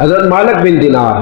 حضرت مالک بن دینار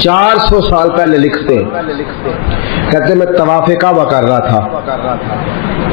400 سال پہلے لکھتے کہتے میں طواف کعبہ کر رہا تھا،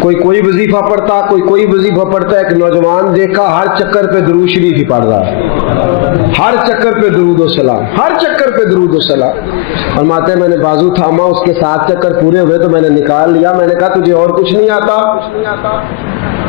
کوئی وظیفہ پڑھتا، کوئی وظیفہ پڑھتا، ایک نوجوان دیکھا ہر چکر پہ درود شریف ہی پڑھ رہا، ہر چکر پہ درود و سلام، ہر چکر پہ درود و سلام۔ فرماتے ہیں میں نے بازو تھاما، اس کے 7 چکر پورے ہوئے تو میں نے نکال لیا، میں نے کہا تجھے اور کچھ نہیں آتا؟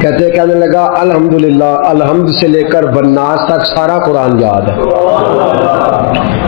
کہنے لگا الحمدللہ، الحمد سے لے کر بناس تک سارا قرآن یاد ہے،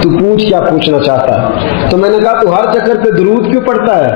تو پوچھ کیا پوچھنا چاہتا ہے؟ تو میں نے کہا تو ہر چکر پہ درود کیوں پڑھتا ہے؟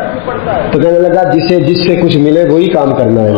تو کہنے لگا جس سے کچھ ملے وہی کام کرنا ہے،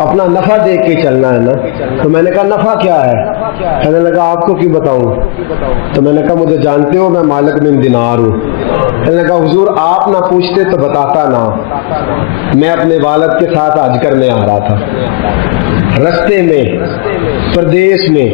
اپنا نفع دیکھ کے چلنا ہے نا۔ تو میں نے کہا نفع کیا ہے؟ کہنے لگا آپ کو کیوں بتاؤں؟ تو میں نے کہا مجھے جانتے ہو میں مالک بن دینار ہوں۔ کہنے لگا حضور آپ نہ پوچھتے تو بتاتا نا، میں اپنے والد کے ساتھ حج کرنے آ رہا تھا، رستے میں پردیس میں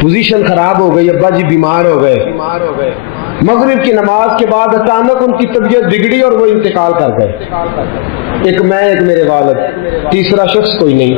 پوزیشن خراب ہو گئی، ابا جی بیمار ہو گئے، مغرب کی نماز کے بعد اچانک ان کی طبیعت بگڑی اور وہ انتقال کر گئے، ایک میں ایک میرے والد، تیسرا شخص کوئی نہیں۔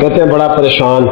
کہتے ہیں بڑا پریشان،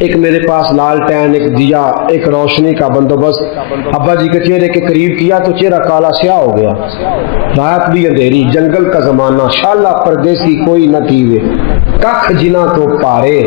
ایک میرے پاس لالٹین، ایک دیا، ایک روشنی کا بندوبست ابا جی کے چہرے کے قریب کیا تو چہرہ کالا سیاہ ہو گیا، رات بھی اندھیری، جنگل کا زمانہ، شالا پردیسی کوئی نہ تیوے کخ جنا تو پارے۔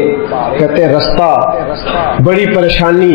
کہتے ہیں رستہ بڑی پریشانی،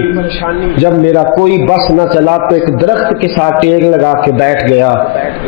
جب میرا کوئی بس نہ چلا تو ایک درخت کے ساتھ ٹیک لگا کے بیٹھ گیا،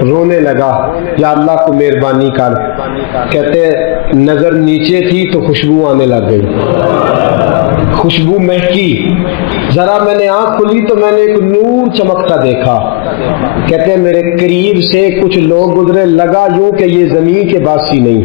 رونے لگا یا اللہ کو مہربانی کر۔ کہتے ہیں نظر نیچے تھی تو خوشبو آنے لگ گئی، خوشبو مہکی، ذرا میں نے آنکھ کھلی تو میں نے ایک نور چمکتا دیکھا۔ کہتے ہیں میرے قریب سے کچھ لوگ گزرے، لگا یوں کہ یہ زمین کے باسی نہیں،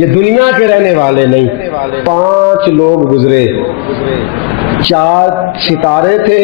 یہ دنیا کے رہنے والے نہیں۔ 5 لوگ گزرے، 4 ستارے تھے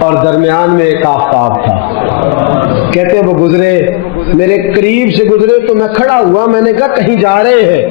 اور درمیان میں ایک آفتاب تھا۔ کہتے ہیں وہ گزرے، میرے قریب سے گزرے تو میں کھڑا ہوا، میں نے کہا کہیں جا رہے ہیں،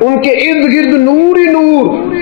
ان کے ارد گرد نور ہی نور۔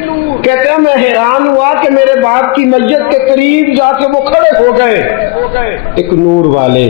کہتے ہیں میں حیران ہوا کہ میرے باپ کی میت کے قریب جا کے وہ کھڑے ہو گئے، ایک نور والے،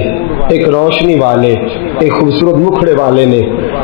ایک روشنی والے، ایک خوبصورت مکھڑے والے نے،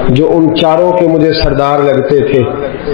جو ان چاروں کے مجھے سردار لگتے تھے،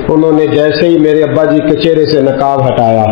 انہوں نے جیسے ہی میرے ابا جی کے چہرے سے نقاب ہٹایا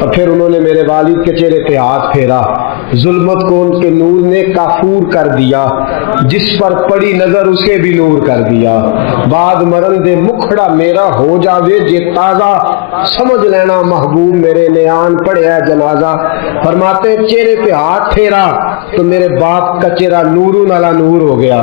اور پھر انہوں نے میرے والد کے چہرے پہ ہاتھ پھیرا، ظلمت کو ان کے نور نے کافور کر دیا، جس پر پڑی نظر اسے بھی نور کر دیا۔ بعد مرن دے مکھڑا میرا ہو جاوے جے تازہ، سمجھ لینا محبوب میرے نیان پڑھیا جنازہ۔ فرماتے چہرے پہ ہاتھ پھیرا تو میرے باپ کا چہرہ نورون علی نور ہو گیا۔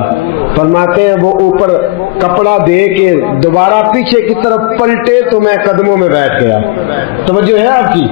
فرماتے ہیں وہ اوپر کپڑا دے کے دوبارہ پیچھے کی طرف پلٹے تو میں قدموں میں بیٹھ گیا۔ توجہ ہے آپ کی؟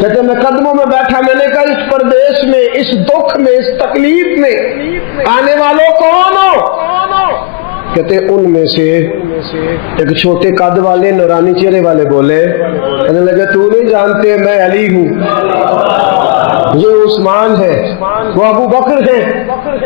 کہتے میں قدموں میں بیٹھا، میں نے کہا اس پردیش میں، اس دکھ میں، اس تکلیف میں آنے والوں کون ہو؟ کہتے ان میں سے ایک چھوٹے قد والے نورانی چہرے والے بولے، کہنے لگے تو نہیں جانتے میں علی ہوں، یہ عثمان ہے، وہ ابو بکر ہے،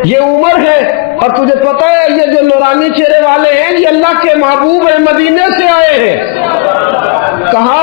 یہ عمر ہے، اور تجھے پتہ ہے یہ جو نورانی چہرے والے ہیں یہ اللہ کے محبوب ہیں، مدینے سے آئے ہیں۔ کہا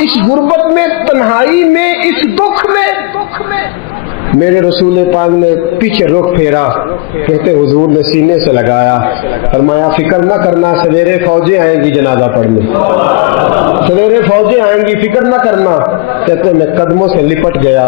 اس غربت میں، تنہائی میں، اس دکھ میں میرے رسول پاک نے پیچھے رخ پھیرا، کہتے حضور نے سینے سے لگایا، فرمایا فکر نہ کرنا، سویرے فوجیں آئیں گی جنازہ پڑھنے، سویرے فوجیں آئیں گی، فکر نہ کرنا۔ کہتے میں قدموں سے لپٹ گیا،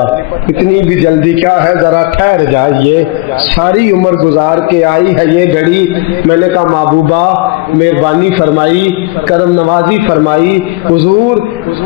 اتنی بھی جلدی کیا ہے، ذرا ٹھہر جائیے، ساری عمر گزار کے آئی ہے یہ گھڑی۔ میں نے کہا محبوبہ مہربانی فرمائی، کرم نوازی فرمائی، حضور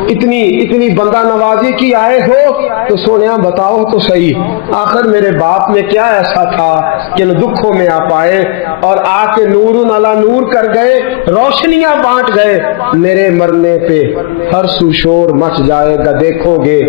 اتنی بندہ نوازی کی آئے ہو تو سونیا بتاؤ تو صحیح، آخر میرے باپ میں کیا ایسا تھا کہ ان دکھوں میں آپ آئے اور آ کے نور علی نور کر گئے، روشنیاں بانٹ گئے۔ میرے مرنے پہ ہر سو شور مچ جائے گا، دیکھو گے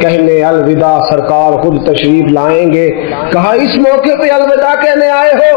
کہنے الوداع سرکار خود تشریف لائیں گے۔ کہا اس موقع پہ الوداع کہنے آئے ہو؟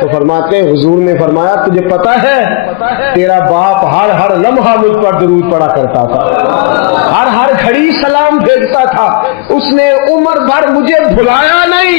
تو فرماتے حضور نے فرمایا تجھے پتہ ہے تیرا باپ ہر لمحہ مجھ پر درود پڑا کرتا تھا، ہر گھڑی سلام بھیجتا تھا، اس نے عمر بھر مجھے بھلایا نہیں،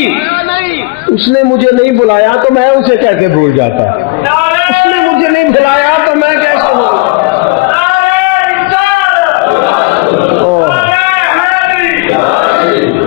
اس نے مجھے نہیں بلایا تو میں اسے کیسے بھول جاتا، اس نے مجھے نہیں بلایا تو میں کیسے بھول۔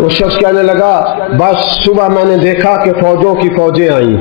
وہ شخص کہنے لگا بس صبح میں نے دیکھا کہ فوجوں کی فوجیں آئیں،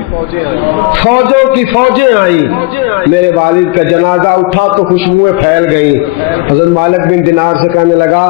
فوجوں کی فوجیں آئیں، میرے والد کا جنازہ اٹھا تو خوشبوئیں پھیل گئیں۔ حضرت مالک بن دینار سے کہنے لگا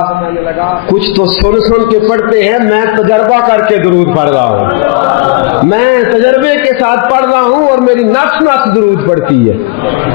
کچھ تو سن سن کے پڑھتے ہیں، میں تجربہ کر کے درود پڑھ رہا ہوں، میں تجربے کے ساتھ پڑھ رہا ہوں اور میری نفس نفس درود پڑھتی ہے،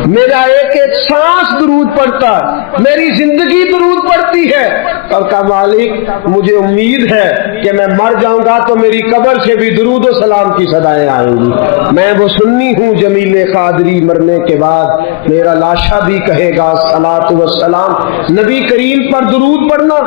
میرا ایک ایک سانس درود پڑھتا ہے، میری زندگی درود پڑھتی ہے۔ اور کہا مالک مجھے امید ہے کہ میں مر جاؤں گا تو میری قبر سے بھی درود و سلام کی صدائیں آئیں گی، میں وہ سنی ہوں جمیل قادری مرنے کے بعد میرا لاشا بھی کہے گا صلاۃ و سلام، نبی کریم پر درود پڑھنا۔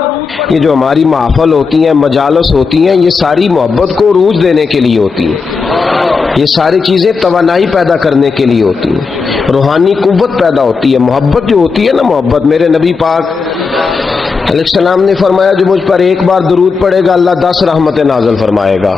یہ جو ہماری محفل ہوتی ہیں، مجالس ہوتی ہیں، یہ ساری محبت کو عروج دینے کے لیے ہوتی ہیں، یہ ساری چیزیں توانائی پیدا کرنے کے لیے ہوتی ہیں، روحانی قوت پیدا ہوتی ہے۔ محبت جو ہوتی ہے نا، محبت، میرے نبی پاک علیہ السلام نے فرمایا جو مجھ پر ایک بار درود پڑے گا اللہ 10 رحمتیں نازل فرمائے گا۔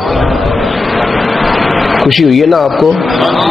خوشی ہوئی ہے نا آپ کو؟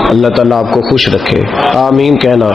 اللہ تعالیٰ آپ کو خوش رکھے، آمین کہنا۔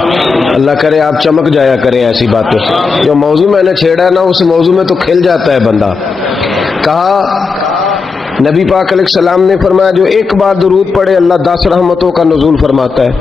اللہ کرے آپ چمک جایا کریں ایسی باتوں سے۔ جو موضوع میں نے چھیڑا ہے نا اس موضوع میں تو کھل جاتا ہے بندہ۔ کہا نبی پاک علیہ السلام نے فرمایا جو ایک بار درود پڑھے اللہ 10 رحمتوں کا نزول فرماتا ہے،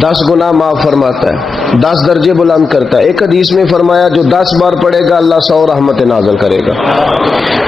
10 گناہ معاف فرماتا ہے، 10 درجے بلند کرتا ہے۔ ایک حدیث میں فرمایا جو 10 بار پڑھے گا اللہ 100 رحمت نازل کرے گا،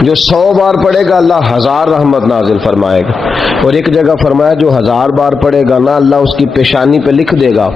جو 100 بار پڑھے گا اللہ 1000 رحمت نازل فرمائے گا، اور ایک جگہ فرمایا جو 1000 بار پڑھے گا نا اللہ اس کی پیشانی پہ لکھ دے گا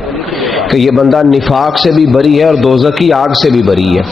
کہ یہ بندہ نفاق سے بھی بری ہے اور دوزخ کی آگ سے بھی بری ہے۔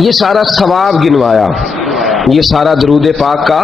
یہ سارا ثواب گنوایا، یہ سارا درود پاک کا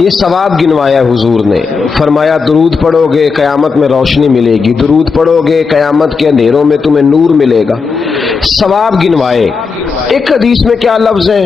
یہ ثواب گنوایا حضور نے۔ فرمایا درود پڑھو گے قیامت میں روشنی ملے گی، درود پڑھو گے قیامت کے اندھیروں میں تمہیں نور ملے گا، ثواب گنوائے۔ ایک حدیث میں کیا لفظ ہے؟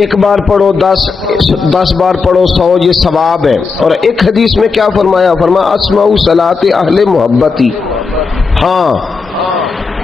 ایک بار پڑھو 10 بار پڑھو 100، یہ ثواب ہے۔ اور ایک حدیث میں کیا فرمایا؟ فرمایا اسمع صلاۃ اہل محبتی، ہاں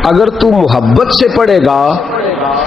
اگر تو محبت سے پڑھے گا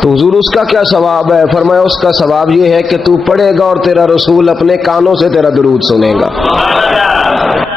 تو حضور اس کا کیا ثواب ہے؟ فرمایا اس کا ثواب یہ ہے کہ تو پڑھے گا اور تیرا رسول اپنے کانوں سے تیرا درود سنے گا۔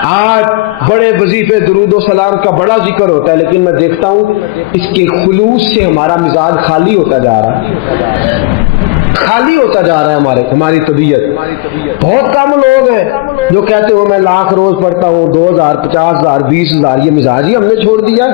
آج بڑے وظیفے درود و سلام کا بڑا ذکر ہوتا ہے، لیکن میں دیکھتا ہوں اس کے خلوص سے ہمارا مزاج خالی ہوتا جا رہا ہے، خالی ہوتا جا رہا ہے ہماری طبیعت۔ بہت کم لوگ ہیں جو کہتے ہو میں 1,00,000 روز پڑھتا ہوں، 2,000 50,000 20,000، یہ مزاج ہی ہم نے چھوڑ دیا۔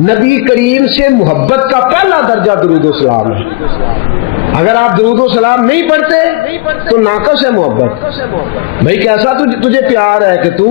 نبی کریم سے محبت کا پہلا درجہ درود و سلام ہے۔ اگر آپ درود و سلام نہیں پڑھتے تو ناقص ہے محبت۔ بھائی کیسا تجھے پیار ہے کہ تو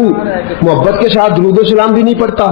محبت کے ساتھ درود و سلام بھی نہیں پڑھتا؟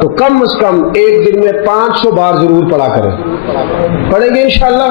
تو کم از کم ایک دن میں 500 بار ضرور پڑھا کریں۔ پڑھیں گے انشاءاللہ؟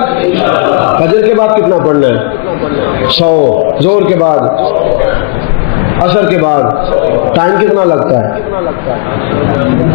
فجر کے بعد کتنا پڑھنا ہے؟ 100، ظہر کے بعد، عصر کے بعد، ٹائم کتنا لگتا ہے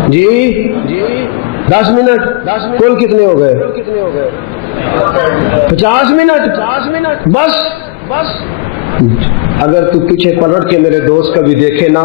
جی؟ 10 منٹ، کل کتنے ہو گئے؟ 50 منٹ بس۔ اگر تو پیچھے پلٹ کے میرے دوست کا بھی دیکھے نا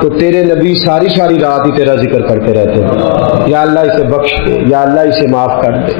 تو تیرے نبی ساری رات ہی تیرا ذکر کرتے رہتے ہیں، یا اللہ اسے بخش دے، یا اللہ اسے معاف کر دے۔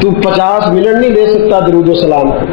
تو 50 منٹ نہیں دے سکتا درود و سلام کو۔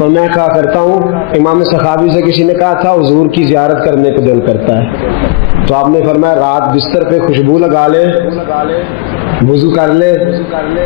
اور میں کہا کرتا ہوں، امام سخاوی سے کسی نے کہا تھا حضور کی زیارت کرنے کو دل کرتا ہے، تو آپ نے فرمایا رات بستر پہ خوشبو لگا لے، وضو کر لے،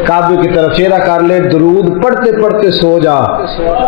کعبے کی طرف چہرہ کر لے، درود پڑھتے پڑھتے سو جا۔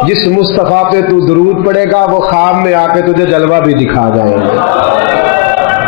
جس مصطفیٰ پہ تو درود پڑے گا وہ خواب میں آ کے تجھے جلوہ بھی دکھا جائیں گے،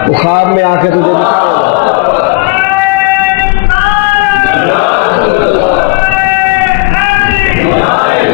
وہ خواب میں آ کے تجھے دکھا جائیں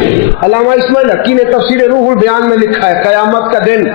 گے۔ علامہ اسماعیل حقی نے تفسیر روح البیان میں لکھا ہے قیامت کا دن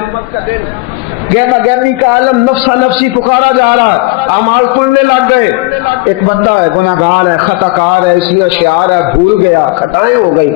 گہما گہمی کا عالم نفسا نفسی پکارا جا رہا ہے، اعمال کھلنے لگ گئے۔ ایک بندہ ہے گناہگار ہے، خطا کار ہے، اس لیے شعار ہے، بھول گیا، خطائیں ہو گئی،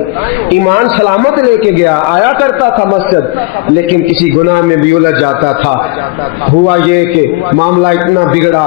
ایمان سلامت لے کے گیا، آیا کرتا تھا مسجد لیکن کسی گناہ میں بھی الجھ جاتا تھا۔ ہوا یہ کہ معاملہ اتنا بگڑا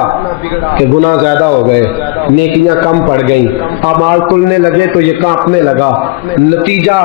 کہ گناہ زیادہ ہو گئے، نیکیاں کم پڑ گئیں، اعمال کھلنے لگے تو یہ کانپنے لگا، نتیجہ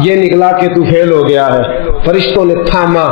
یہ نکلا کہ تو فیل ہو گیا ہے۔ فرشتوں نے تھاما،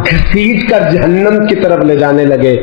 گھسیٹ کر جہنم کی طرف لے جانے لگے۔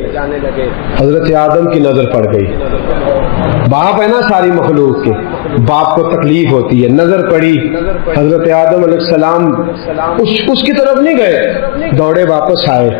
حضرت آدم کی نظر پڑ گئی، باپ ہے نا ساری مخلوق کے، باپ کو تکلیف ہوتی ہے، نظر پڑی، حضرت آدم علیہ السلام اس کی طرف نہیں گئے، دوڑے واپس آئے،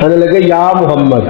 کہنے لگے یا محمد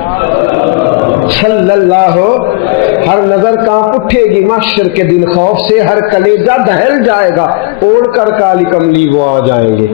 صلی اللہ ہو. ہر نظر کانپ اٹھے گی محشر کے دن خوف سے, ہر کلیجہ دہل جائے گا, اوڑھ کر کالی کملی وہ آ جائیں گے,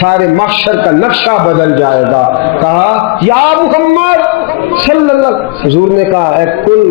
سارے محشر کا نقشہ بدل جائے گا. کہا یا محمد صلی اللہ, حضور نے کہا اے کل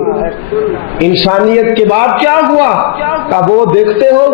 انسانیت کے بعد کیا ہوا؟ کہا وہ دیکھتے ہو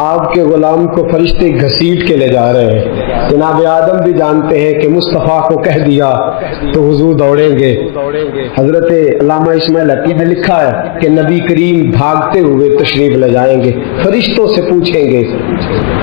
آپ کے غلام کو فرشتے گھسیٹ کے لے جا رہے ہیں. جناب آدم بھی جانتے ہیں کہ مصطفیٰ کو کہہ دیا تو حضور دوڑیں گے. حضرت علامہ اسماعیل حقی نے لکھا ہے کہ نبی کریم بھاگتے ہوئے تشریف لے جائیں گے, فرشتوں سے پوچھیں گے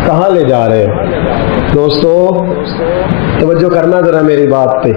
کہاں لے جا رہے ہیں. دوستو توجہ کرنا ذرا میری بات پہ.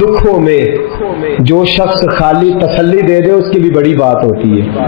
دکھوں میں جو شخص خالی تسلی دے دے اس کی بھی بڑی بات ہوتی ہے,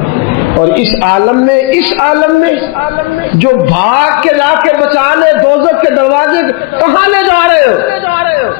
اور اس عالم میں جو بھاگ کے لا کے بچا لے دوزخ کے دروازے, کہاں لے جا رہے ہو؟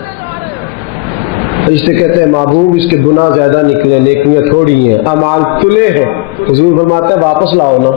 اس سے کہتے ہیں محبوب اس کے گناہ زیادہ نکلے, نیکیاں تھوڑی ہیں, اعمال تلے ہیں. حضور فرماتے ہیں واپس لاؤ نا,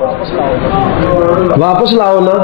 واپس لاؤ نا.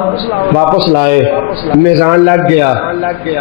واپس لائے, میزان لگ گیا.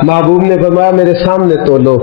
محبوب نے فرمایا میرے سامنے تولو.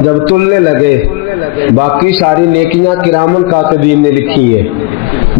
جب تلنے لگے باقی ساری نیکیاں کرامن کاتبین نے لکھی ہیں,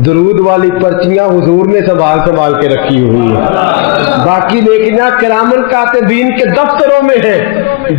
درود والی پرچیاں حضور نے سنبھال کے رکھی ہوئی ہیں. باقی نیکیاں کرامن کاتبین کے دفتروں میں ہیں.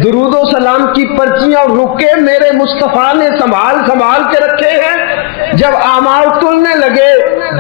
درود و سلام کی پرچیاں اور رکے میرے مصطفیٰ نے سنبھال کے رکھے ہیں. جب اعمال تلنے لگے,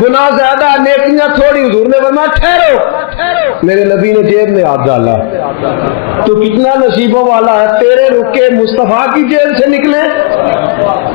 گناہ زیادہ نیکیاں تھوڑی, حضور نے فرمایا ٹھہرو. میرے نبی نے جیب میں ہاتھ ڈالا. تو کتنا نصیبوں والا ہے, تیرے رکے مصطفیٰ کی جیب سے نکلے.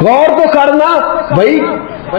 غور تو کرنا بھائی,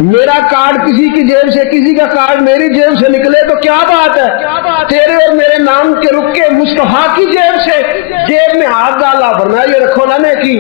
میرا کارڈ کسی کی جیب سے, کسی کا کارڈ میری جیب سے نکلے تو کیا بات ہے. تیرے اور میرے نام کے رکے مصطفیٰ کی جیب سے جیب میں ہاتھ ڈالا. فرمایا یہ رکھو نا نیکی,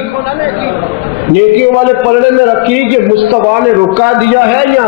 نیکیوں والے پلڑے میں رکھی کہ مصطفیٰ نے رکا دیا ہے یا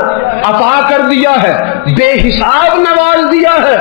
عطا کر دیا ہے, بے حساب نواز دیا ہے.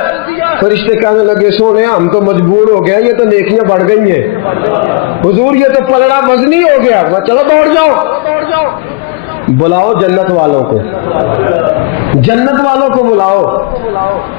فرشتے کہنے لگے سونے ہم تو مجبور ہو گئے, یہ تو نیکیاں بڑھ گئی ہیں. حضور یہ تو پلڑا وزنی ہو گیا. چلو دوڑ جاؤ, بلاؤ جنت والوں کو, جنت والوں کو بلاؤ.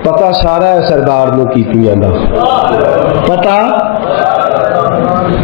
پتہ سارا ہے سردار نو کیتیاں دا, پتہ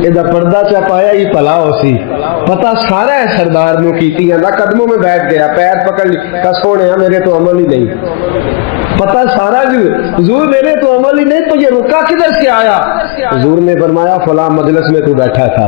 یہ پردہ چپایا ہی پلا ہو سی. پتہ سارا ہے سردار نو کیتیاں دا. قدموں میں بیٹھ گیا, پیر پکڑ لی, کہ سونے میرے تو عمل ہی نہیں. پتہ سارا جو حضور میرے تو عمل ہی نہیں, تو یہ رکا کدھر سے آیا؟ حضور نے فرمایا فلاں مجلس میں تو بیٹھا تھا,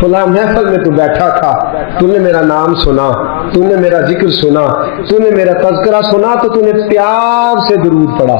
فلاں محفل میں تو بیٹھا تھا, تو نے میرا نام سنا, تو نے میرا ذکر سنا, تو نے میرا تذکرہ سنا, تو نے پیار سے درود پڑھا.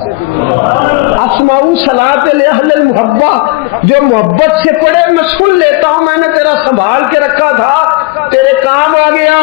اسمعوا صلاۃ لاہل المحبہ, جو محبت سے پڑھے میں سن لیتا ہوں. میں نے تیرا سنبھال کے رکھا تھا, تیرے کام آ گیا.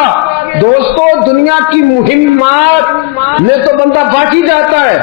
دوستو دنیا کی مہمات میں تو بندہ باقی جاتا ہے,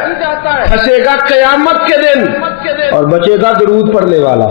پھنسے گا قیامت کے دن, اور بچے گا درود پڑھنے والا,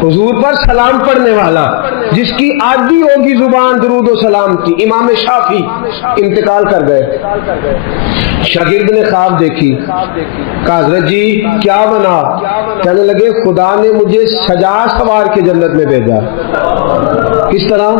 حضور پر سلام پڑھنے والا, جس کی عادی ہوگی زبان درود و سلام کی. امام شافعی انتقال کر گئے. شاگرد نے خواب دیکھی, کہا حضرت جی کیا بنا؟ کہنے لگے خدا نے مجھے سجا سوار کے جنت میں بھیجا. کس طرح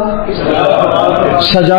سجا؟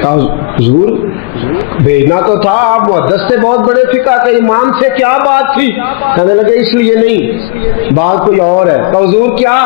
کہا حضور بھیجنا تو تھا, آپ محدث سے بہت بڑے فقہ کے امام سے, کیا بات تھی؟ کہنے لگے اس لیے نہیں, بات کوئی اور ہے. تو حضور کیا؟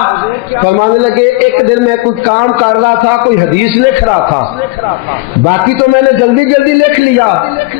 فرمانے لگے ایک دن میں کوئی کام کر رہا تھا, کوئی حدیث لکھ رہا تھا, باقی تو میں نے جلدی لکھ لیا,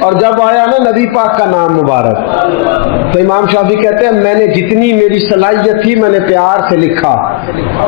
اور جب آیا نا نبی پاک کا نام مبارک, تو امام شافعی کہتے ہیں میں نے جتنی میری صلاحیت تھی میں نے پیار سے لکھا,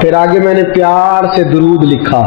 پھر آگے میں نے پیار سے درود لکھا,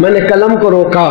میں نے قلم کو روکا,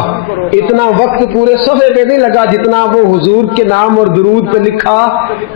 اتنا وقت پورے صفحے پہ نہیں لگا جتنا وہ حضور کے نام اور درود پہ لکھا.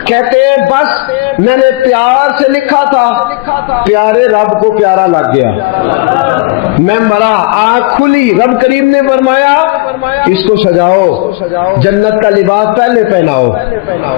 کہتے ہیں بس میں نے پیار سے لکھا تھا, پیارے رب کو پیارا لگ گیا, میں مرا, آنکھ کھلی, رب کریم نے فرمایا اس کو سجاؤ, جنت کا لباس پہلے پہناؤ,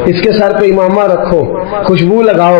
اس کے سر پہ امامہ رکھو, خوشبو لگاؤ,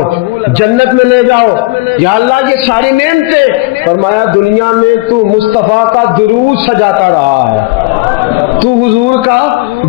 جنت میں لے جاؤ. یا اللہ یہ ساری نعمتیں. فرمایا دنیا میں تو مصطفیٰ کا درود سجاتا رہا ہے, تو حضور کا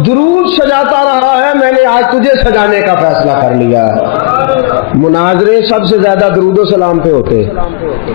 درود سجاتا رہا ہے, میں نے آج تجھے سجانے کا فیصلہ کر لیا ہے. مناظرے سب سے زیادہ درود و سلام پہ ہوتے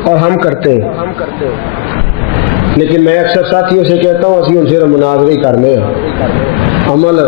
اور ہم کرتے, لیکن میں اکثر ساتھیوں سے کہتا ہوں اسی ان سے مناظرے کرنے عمل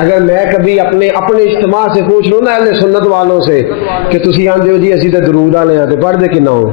اگر میں کبھی اپنے اجتماع سے پوچھ لوں نا اہل سنت والوں سے کہ تسی آندے ہو جی اسی تے درود والے ہیں تے پڑھ دے کنا ہو،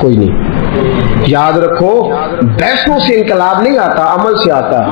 کوئی نہیں. یاد رکھو بحثوں سے انقلاب نہیں آتا، عمل سے آتا ہے.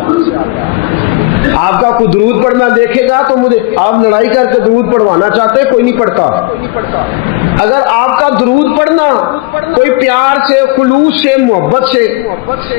آپ کا کوئی درود پڑھنا دیکھے گا تو مجھے آپ لڑائی کر کے درود پڑھوانا چاہتے ہیں، کوئی نہیں پڑھتا. اگر آپ کا درود پڑھنا کوئی پیار سے، خلوص سے، محبت سے،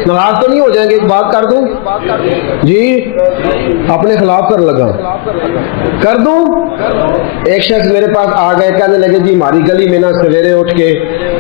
ناراض تو نہیں ہو جائیں گے؟ ایک بات کر دوں جی، اپنے خلاف کر لگا کر دوں. ایک شخص میرے پاس آ گئے، کہنے لگے جی ہماری گلی میں نا سویرے اٹھ کے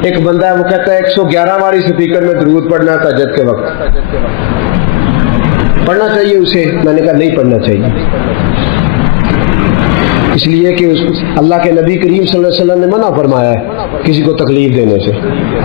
ایک بندہ ہے، وہ کہتا ہے 111 باری سپیکر میں درود پڑھنا ہے تہجد کے وقت، پڑھنا چاہیے اسے؟ میں نے کہا نہیں پڑھنا چاہیے، اس لیے کہ اللہ کے نبی کریم صلی اللہ علیہ وسلم نے منع فرمایا ہے کسی کو تکلیف دینے سے.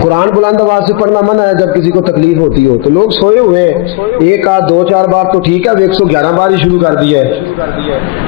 قرآن بلند آواز سے پڑھنا منع ہے جب کسی کو تکلیف ہوتی ہو. تو لوگ سوئے ہوئے ہیں، ایک آدھ دو چار بار تو ٹھیک ہے، اب 111 بار ہی شروع کر دیا ہے.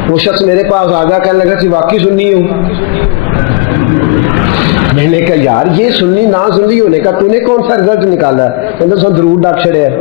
وہ شخص میرے پاس آ گیا، کہنے لگا سی واقعی سننی ہوں. میں نے کہا یار یہ سننی نہ سننی ہونے کا تو نے کون سا رزلٹ نکالا ہے؟ کہتے سب درود ڈاک چھڑے ہے.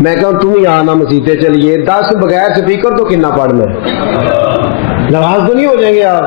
میں کہا تم ہی آنا مسیطے چلیے، 10 بغیر سپیکر تو کنا پڑھنا ہے، ناراض تو نہیں ہو جائیں گے آپ؟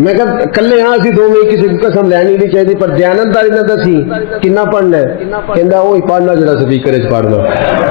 میں کہا کلے ہاں اسی دو میں کسی کو قسم لینی نہیں چاہیے، پر دیانتداری نہ دسی کنا پڑھنا ہے. کہندا وہی پڑھنا جڑا سپیکر وچ پڑھنا.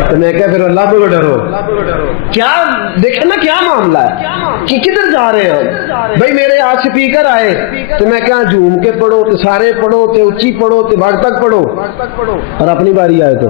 تو میں کہا پھر اللہ کو ڈرو. کیا دیکھیں نا کیا معاملہ ہے کہ کدھر جا رہے ہیں بھائی. میرے ہاتھ سپیکر آئے تو میں کہا جھوم کے پڑھو تو سارے پڑھو تو اونچی پڑھو تو بھگ تک پڑھو، اور اپنی باری آئے تو.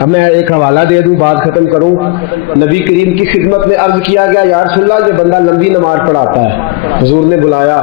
اب میں ایک حوالہ دے دوں، بات ختم کروں. نبی کریم کی خدمت میں عرض کیا گیا یا رسول اللہ یہ بندہ لمبی نماز پڑھاتا ہے. حضور نے بلایا،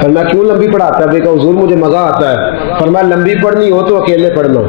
فرمایا کیوں لمبی پڑھاتا ہے؟ میں کہا حضور مجھے مزہ آتا ہے. فرمایا لمبی پڑھنی ہو تو اکیلے پڑھنا،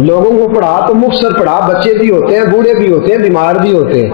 لوگوں کو پڑھا تو مختصر پڑھا، بچے بھی ہوتے ہیں، بوڑھے بھی ہوتے ہیں، بیمار بھی ہوتے ہیں.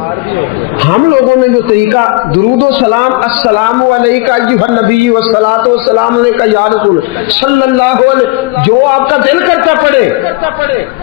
ہم لوگوں نے جو طریقہ درود و سلام السلام علیکہ ایھا النبی والصلاۃ والسلام علیکہ یا رسول صلی اللہ علیہ، جو آپ کا دل کرتا پڑھے،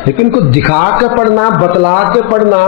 لیکن کو دکھا کے پڑھنا، بتلا کے پڑھنا،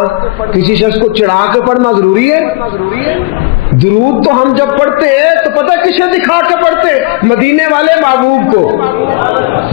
کسی شخص کو چڑھا کے پڑھنا ضروری ہے؟ درود تو ہم جب پڑھتے ہیں تو پتہ کسے دکھا کے پڑھتے؟ مدینے والے محبوب کو،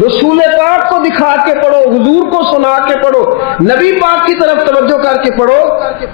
رسول پاک کو دکھا کے پڑھو، حضور کو سنا کے پڑھو، نبی پاک کی طرف توجہ کر کے پڑھو.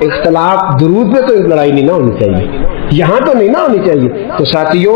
اختلاف درود میں تو لڑائی نہیں نہ ہونی چاہیے، یہاں تو نہیں نہ ہونی چاہیے. تو ساتھیو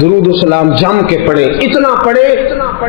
درود و سلام جم کے پڑھیں، اتنا پڑھیں.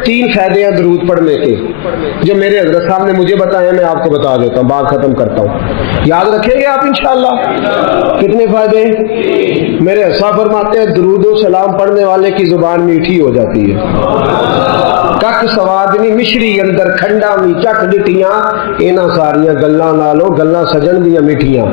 3 فائدے ہیں درود پڑھنے کے جو میرے حضرت صاحب نے مجھے بتایا، میں آپ کو بتا دیتا ہوں، بات ختم کرتا ہوں. یاد رکھیں گے آپ انشاءاللہ. کتنے فائدے؟ میرے حضرت فرماتے ہیں درود و سلام پڑھنے والے کی زبان میٹھی ہو جاتی ہے. کک سوادنی مشری اندر کھنڈا می چک ڈٹیاں، اینا ساریاں گلاں نالو گلاں سجن دیاں میٹھیاں.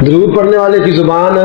درود پڑھنے والے کی زبان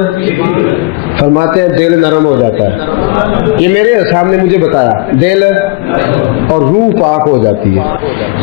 فرماتے ہیں دل نرم ہو جاتا ہے. یہ میرے صاحب نے مجھے بتایا، دل اور روح پاک ہو جاتی ہے.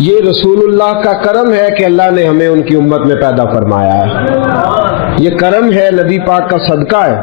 یہ رسول اللہ کا کرم ہے کہ اللہ نے ہمیں ان کی امت میں پیدا فرمایا ہے، یہ کرم ہے، نبی پاک کا صدقہ ہے.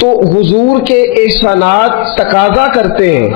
تو حضور کے احسانات تقاضا کرتے ہیں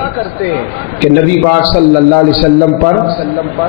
کہ نبی پاک صلی اللہ علیہ وسلم پر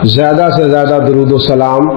زیادہ سے زیادہ درود و سلام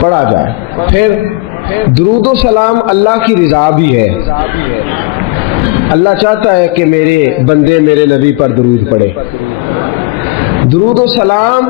پڑھا جائے. پھر درود و سلام اللہ کی رضا بھی ہے. اللہ چاہتا ہے کہ میرے بندے میرے نبی پر درود پڑھے. درود و سلام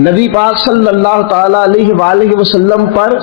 نبی پاک صلی اللہ تعالی علیہ وآلہ وسلم پر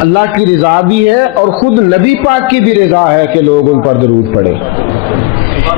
اللہ کی رضا بھی ہے، اور خود نبی پاک کی بھی رضا ہے کہ لوگ ان پر درود پڑھیں.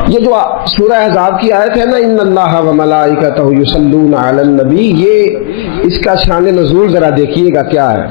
یہ جو سورہ احزاب کی آیت ہے نا، ان اللہ و ملائکتہ یصلون علی النبی، یہ اس کا شان نزول ذرا دیکھیے گا کیا ہے.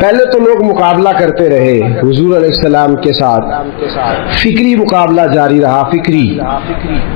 پہلے تو لوگ مقابلہ کرتے رہے حضور علیہ السلام کے ساتھ، فکری مقابلہ جاری رہا. فکری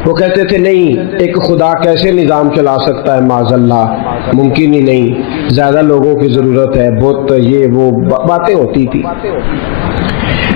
وہ کہتے تھے نہیں ایک خدا کیسے نظام چلا سکتا ہے، معاذ اللہ ممکن ہی نہیں، زیادہ لوگوں کی ضرورت ہے، بت یہ وہ باتیں ہوتی تھی.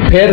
پھر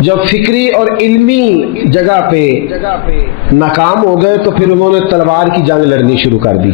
جب فکری اور علمی جگہ پہ ناکام ہو گئے تو پھر انہوں نے تلوار کی جنگ لڑنی شروع کر دی.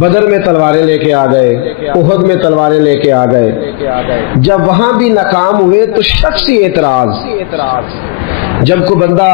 بدر میں تلواریں لے کے آ گئے، احد میں تلواریں لے کے آ گئے. جب وہاں بھی ناکام ہوئے تو شخصی اعتراض، جب کوئی بندہ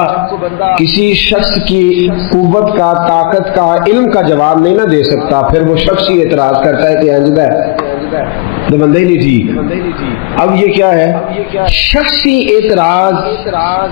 کسی شخص کی قوت کا، طاقت کا، علم کا جواب نہیں نہ دے سکتا، پھر وہ شخصی اعتراض کرتا ہے کہ انجدہ ہے تو بندہ ہی نہیں ٹھیک۔ اب یہ کیا ہے؟ شخصی اعتراض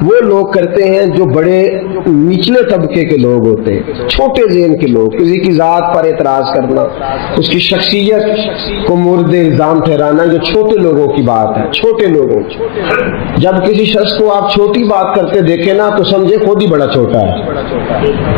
وہ لوگ کرتے ہیں جو بڑے نچلے طبقے کے لوگ ہوتے ہیں، چھوٹے ذہن کے لوگ، کسی کی ذات پر اعتراض کرنا، اس کی شخصیت کو مورد الزام ٹھہرانا، یہ چھوٹے لوگوں کی بات ہے، چھوٹے لوگوں۔ جب کسی شخص کو آپ چھوٹی بات کرتے دیکھیں نا تو سمجھے خود ہی بڑا چھوٹا ہے،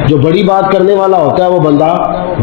جو بڑی بات کرنے والا ہوتا ہے وہ بندہ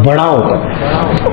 بڑا ہوتا ہے۔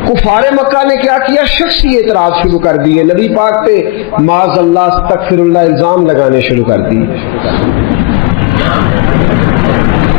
کفار مکہ نے کیا کیا؟ شخصی اعتراض شروع کر دیے، نبی پاک پہ معاذ اللہ استغفر اللہ الزام لگانے شروع کر دیے۔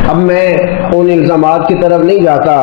اب میں ان الزامات کی طرف نہیں جاتا،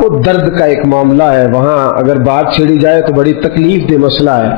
وہ درد کا ایک معاملہ ہے، وہاں اگر بات چھیڑی جائے تو بڑی تکلیف دہ مسئلہ ہے۔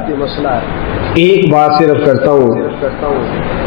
ایک بات صرف کرتا ہوں،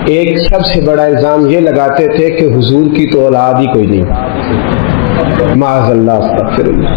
ایک سب سے بڑا الزام یہ لگاتے تھے کہ حضور کی تو اولاد ہی کوئی نہیں، معاذ اللہ استغفر اللہ۔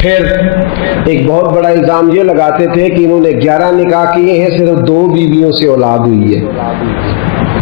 پھر ایک بہت بڑا الزام یہ لگاتے تھے کہ انہوں نے 11 نکاح کیے ہیں، صرف 2 بیویوں سے اولاد ہوئی ہے،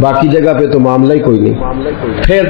باقی جگہ پہ تو معاملہ ہی کوئی نہیں۔ پھر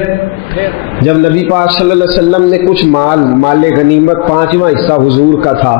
جب نبی پاک صلی اللہ علیہ وسلم نے کچھ مال غنیمت 5واں حصہ حضور کا تھا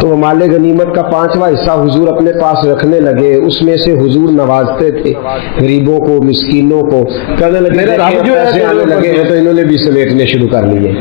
تو وہ مال غنیمت کا 5واں حصہ حضور اپنے پاس رکھنے لگے، اس میں سے حضور نوازتے تھے غریبوں کو، مسکینوں کو، کہنے لگے پیسے آنے لگے ہیں تو انہوں نے بھی سمیٹنے شروع کر لیے۔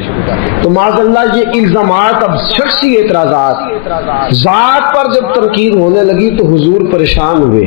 تو معاذ اللہ یہ الزامات، اب شخصی اعتراضات، ذات پر جب تنقید ہونے لگی تو حضور پریشان ہوئے۔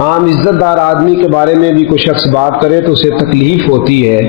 عام عزت دار آدمی کے بارے میں بھی کوئی شخص بات کرے تو اسے تکلیف ہوتی ہے۔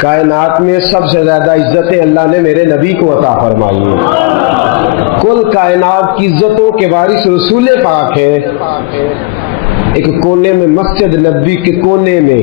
کائنات میں سب سے زیادہ عزتیں اللہ نے میرے نبی کو عطا فرمائی ہیں، کل کائنات کی عزتوں کے وارث رسول پاک ہے۔ ایک کونے میں مسجد نبی کے کونے میں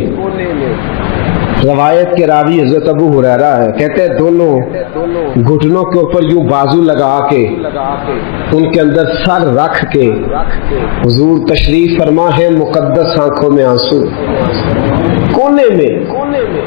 روایت کے راوی حضرت ابو ہریرہ ہے، کہتے ہیں دونوں گھٹنوں کے اوپر یوں بازو لگا کے ان کے اندر سر رکھ کے حضور تشریف فرما ہے، مقدس آنکھوں میں آنسو کونے میں،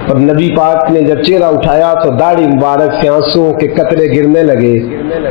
اور نبی پاک نے جب چہرہ اٹھایا تو داڑھی مبارک سے آنسوؤں کے قطرے گرنے لگے۔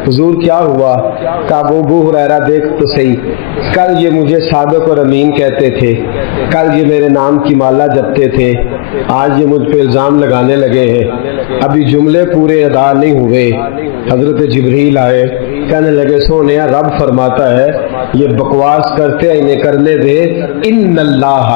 حضور کیا ہوا؟ کہا ابو ہریرہ دیکھ تو صحیح، کل یہ مجھے صادق اور امین کہتے تھے، کل یہ میرے نام کی مالا جپتے تھے، آج یہ مجھ پہ الزام لگانے لگے ہیں، ابھی جملے پورے ادا نہیں ہوئے۔ حضرت جبریل آئے، کہنے لگے سونے رب فرماتا ہے یہ بکواس کرتے ہیں انہیں کرنے دے، ان اللہ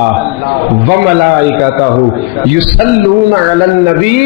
وملائکتہ یصلون علی النبی،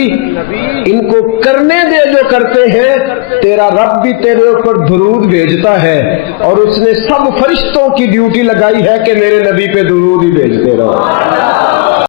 ان کو کرنے دے جو کرتے ہیں، تیرا رب بھی تیرے اوپر درود بھیجتا ہے، اور اس نے سب فرشتوں کی ڈیوٹی لگائی ہے کہ میرے نبی پہ درود ہی بھیجتے رہو۔